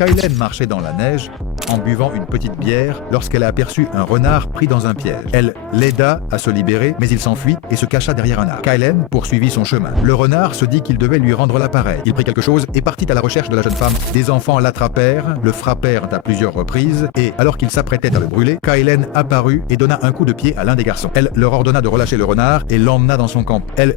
Kaylen marchait dans la neige en buvant une petite bière lorsqu'elle a aperçu un renard pris dans un piège. Elle l'aida à se libérer, mais il s'enfuit et se cacha derrière un arbre. Kaylen poursuivit son chemin. Le renard se dit qu'il devait lui rendre l'appareil. Il prit quelque chose et partit à la recherche de la jeune femme. Des enfants l'attrapèrent, le frappèrent à plusieurs reprises et, alors qu'il s'apprêtait à le brûler, Kaylen apparut et donna un coup de pied à l'un des garçons. Elle leur ordonna de relâcher le renard et l'emmena dans son camp. Elle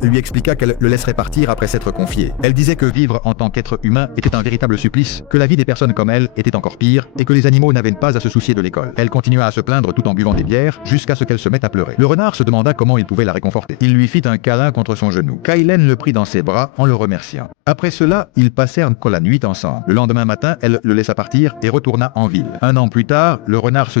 lui expliqua qu'elle le laisserait partir après s'être confiée. Elle disait que vivre en tant qu'être humain était un véritable supplice, que la vie des personnes comme elle était encore pire et que les animaux n'avaient pas à se soucier de l'école. Elle continua à se plaindre tout en buvant des bières jusqu'à ce qu'elle se mette à pleurer. Le renard se demanda comment il pouvait la réconforter. Il lui fit un câlin contre son genou. Kaylen le prit dans ses bras en le remerciant. Après cela, ils passèrent la nuit ensemble. Le lendemain matin, elle le laissa partir et retourna en ville. Un an plus tard, le renard se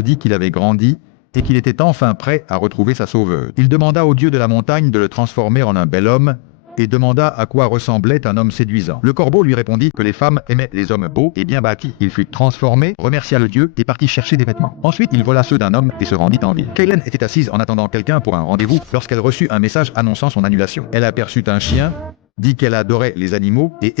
dit qu'il avait grandi et qu'il était enfin prêt à retrouver sa sauveuse. Il demanda au dieu de la montagne de le transformer en un bel homme et demanda à quoi ressemblait un homme séduisant. Le corbeau lui répondit que les femmes aimaient les hommes beaux et bien bâtis. Il fut transformé, remercia le dieu et partit chercher des vêtements. Ensuite, il vola ceux d'un homme et se rendit en ville. Kaylen était assise en attendant quelqu'un pour un rendez-vous lorsqu'elle reçut un message annonçant son annulation. Elle aperçut un chien, dit qu'elle adorait les animaux et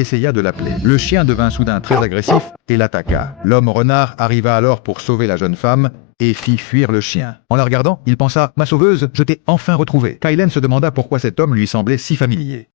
essaya de l'appeler. Le chien devint soudain très agressif et l'attaqua. L'homme renard arriva alors pour sauver la jeune femme et fit fuir le chien. En la regardant, il pensa « Ma sauveuse, je t'ai enfin retrouvée ». Kaylen se demanda pourquoi cet homme lui semblait si familier.